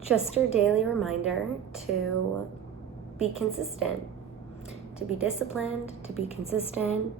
just your daily reminder to be consistent, to be disciplined, to be consistent,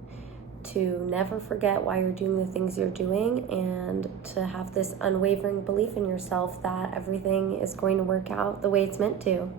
to never forget why you're doing the things you're doing, and to have this unwavering belief in yourself that everything is going to work out the way it's meant to.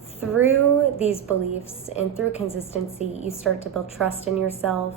Through these beliefs and through consistency, you start to build trust in yourself.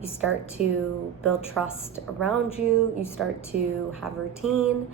You start to build trust around you. You start to have routine,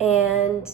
and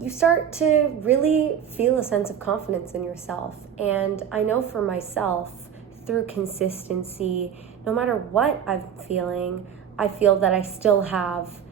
you start to really feel a sense of confidence in yourself. And I know for myself, through consistency, no matter what I'm feeling, I feel that I still have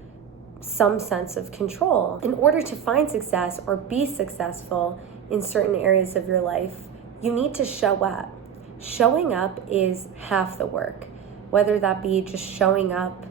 some sense of control. In order to find success or be successful in certain areas of your life, you need to show up. Showing up is half the work, whether that be just showing up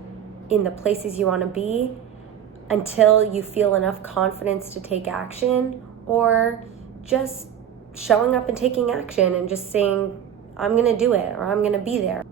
in the places you want to be until you feel enough confidence to take action, or just showing up and taking action and just saying, I'm going to do it, or I'm going to be there.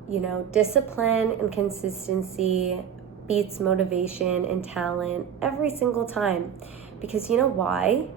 Discipline and consistency beats motivation and talent every single time. Because you know why?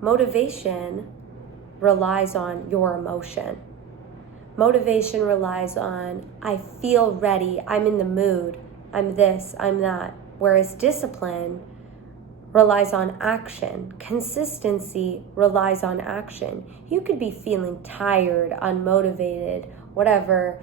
Motivation relies on your emotion. Motivation relies on, I feel ready, I'm in the mood, I'm this, I'm that. Whereas discipline relies on action. Consistency relies on action. You could be feeling tired, unmotivated, whatever,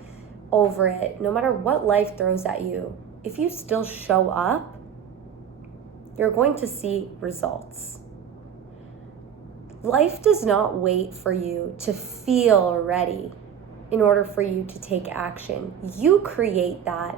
over it. No matter what life throws at you, if you still show up, you're going to see results. Life does not wait for you to feel ready in order for you to take action. You create that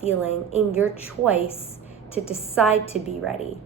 feeling in your choice to decide to be ready,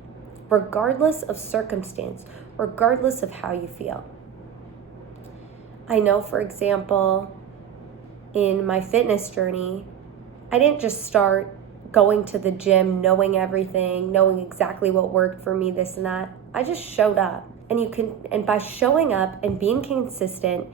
regardless of circumstance, regardless of how you feel. I know, for example, in my fitness journey, I didn't just start going to the gym, knowing everything, knowing exactly what worked for me, this and that. I just showed up. And by showing up and being consistent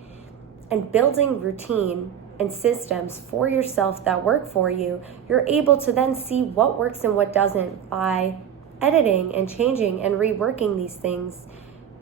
and building routine and systems for yourself that work for you, you're able to then see what works and what doesn't by editing and changing and reworking these things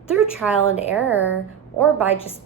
through trial and error, or by just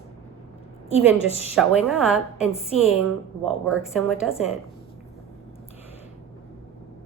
showing up and seeing what works and what doesn't.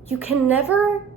You can never,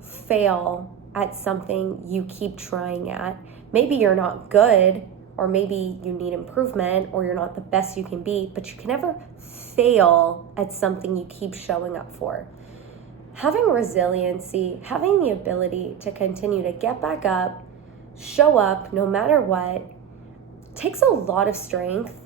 fail at something you keep trying at. Maybe you're not good, or maybe you need improvement, or you're not the best you can be, but you can never fail at something you keep showing up for. Having resiliency, having the ability to continue to get back up, show up no matter what, takes a lot of strength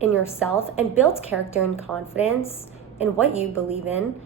in yourself and builds character and confidence in what you believe in,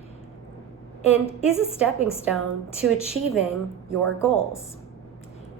and is a stepping stone to achieving your goals.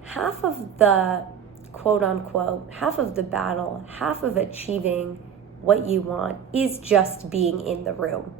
Half of the quote unquote, half of the battle, half of achieving what you want is just being in the room,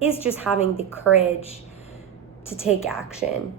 is just having the courage to take action,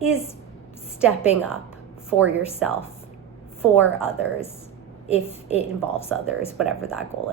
is stepping up for yourself, for others, if it involves others, whatever that goal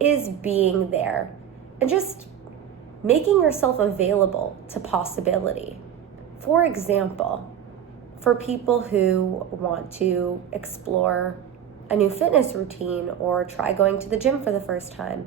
is being there and just making yourself available to possibility. For example, for people who want to explore a new fitness routine or try going to the gym for the first time,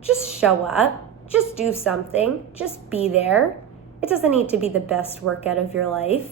just show up, just do something, just be there. It doesn't need to be the best workout of your life.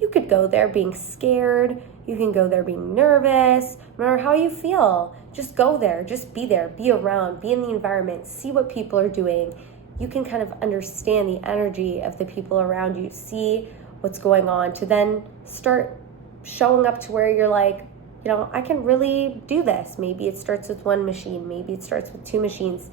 You could go there being scared, you can go there being nervous, no matter how you feel. Just go there, just be there, be around, be in the environment, see what people are doing. You can kind of understand the energy of the people around you, see what's going on, to then start showing up to where you're like, I can really do this. Maybe it starts with one machine, maybe it starts with two machines,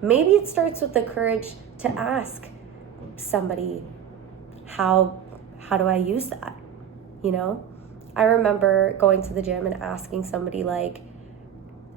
maybe it starts with the courage to ask somebody, how do I use that? I remember going to the gym and asking somebody like,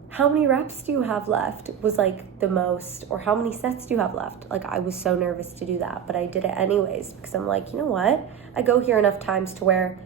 how many reps do you have left? Was like the most, or how many sets do you have left? Like, I was so nervous to do that, but I did it anyways, because I'm like, you know what? I go here enough times to where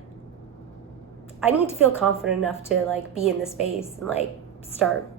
I need to feel confident enough to like be in the space and like start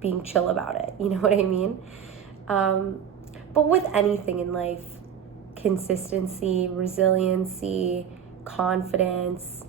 being chill about it. You know what I mean? But with anything in life, consistency, resiliency, confidence,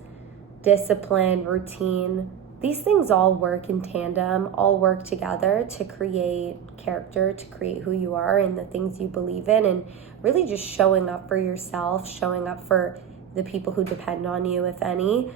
discipline, routine, these things all work in tandem, all work together to create character, to create who you are and the things you believe in, and really just showing up for yourself, showing up for the people who depend on you, if any,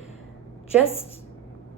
just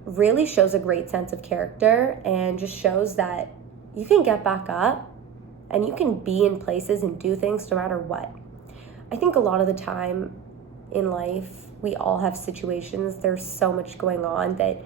really shows a great sense of character and just shows that you can get back up and you can be in places and do things no matter what. I think a lot of the time in life, we all have situations, there's so much going on that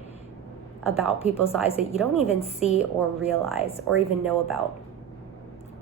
about people's lives that you don't even see or realize or even know about.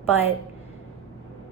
But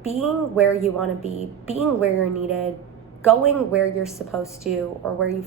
being where you want to be, being where you're needed, going where you're supposed to or where you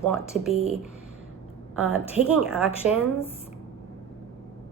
want to be, taking actions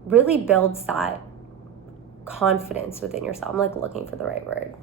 really builds that confidence within yourself. I'm like looking for the right word.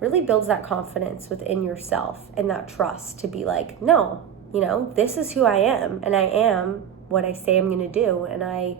Really builds that confidence within yourself and that trust to be like, no, this is who I am, and I am what I say I'm going to do, and I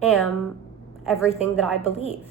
am everything that I believe.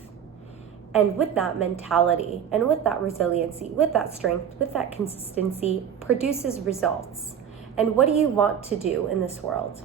And with that mentality and with that resiliency, with that strength, with that consistency, produces results. And what do you want to do in this world?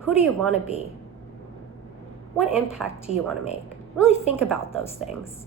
Who do you want to be? What impact do you want to make? Really think about those things.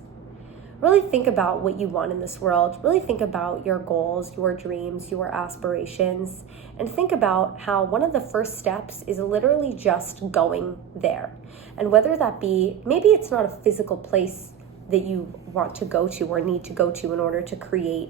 Really think about what you want in this world. Really think about your goals, your dreams, your aspirations, and think about how one of the first steps is literally just going there. And whether that be, maybe it's not a physical place that you want to go to or need to go to in order to create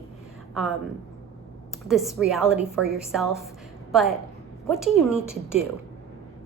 this reality for yourself, but what do you need to do?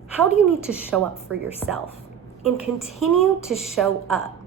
How do you need to show up for yourself? And continue to show up.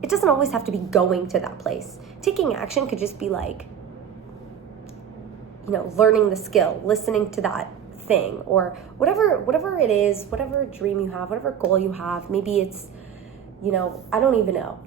It doesn't always have to be going to that place. Taking action could just be like, learning the skill, listening to that thing, or whatever it is, whatever dream you have, whatever goal you have. Maybe it's, I don't even know.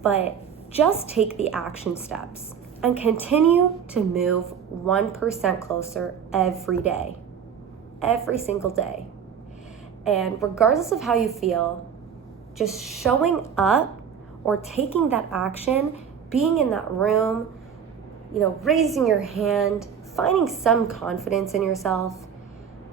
But just take the action steps and continue to move 1% closer every day, every single day. And regardless of how you feel, just showing up or taking that action, being in that room, raising your hand, finding some confidence in yourself.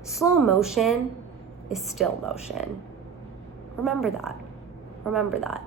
Slow motion is still motion. Remember that. Remember that.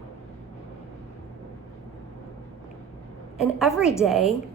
And every day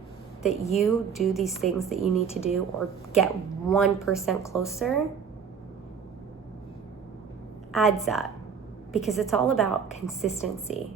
that you do these things that you need to do or get 1% closer adds up, because it's all about consistency.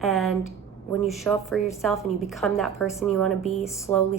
And when you show up for yourself and you become that person you want to be, slowly,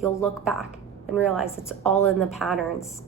you'll look back and realize it's all in the patterns.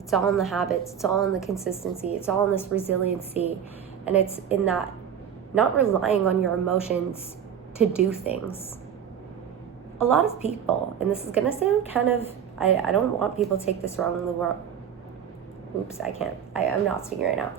It's all in the habits. It's all in the consistency. It's all in this resiliency. And it's in that not relying on your emotions to do things. A lot of people, and this is going to sound kind of, I don't want people to take this wrong in the world. Oops, I can't. I'm not speaking right now.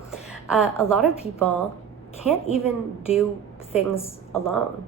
A lot of people can't even do things alone.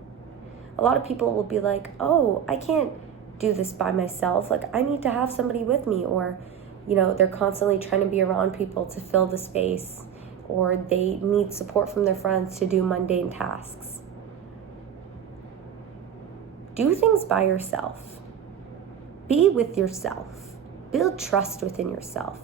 A lot of people will be like, oh, I can't do this by myself. Like, I need to have somebody with me. Or, they're constantly trying to be around people to fill the space. Or they need support from their friends to do mundane tasks. Do things by yourself. Be with yourself. Build trust within yourself.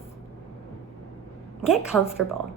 Get comfortable.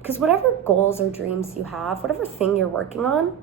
Because whatever goals or dreams you have, whatever thing you're working on,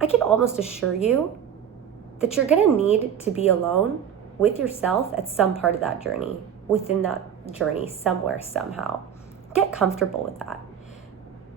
I can almost assure you that you're going to need to be alone with yourself at some part of that journey, within that journey, somewhere, somehow. Get comfortable with that.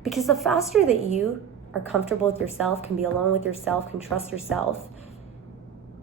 Because the faster that you are comfortable with yourself, can be alone with yourself, can trust yourself,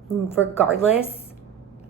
regardless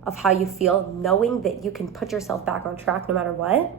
of how you feel, knowing that you can put yourself back on track no matter what,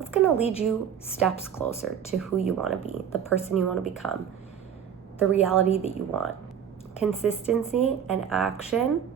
it's going to lead you steps closer to who you want to be, the person you want to become, the reality that you want. Consistency and action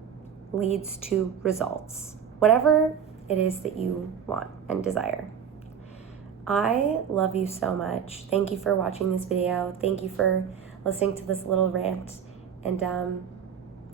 leads to results, whatever it is that you want and desire. I love you so much. Thank you for watching this video. Thank you for listening to this little rant. And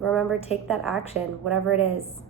remember, take that action, whatever it is,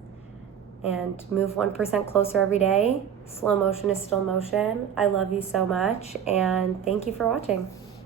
and move 1% closer every day Slow motion is still motion. I love you so much, and thank you for watching.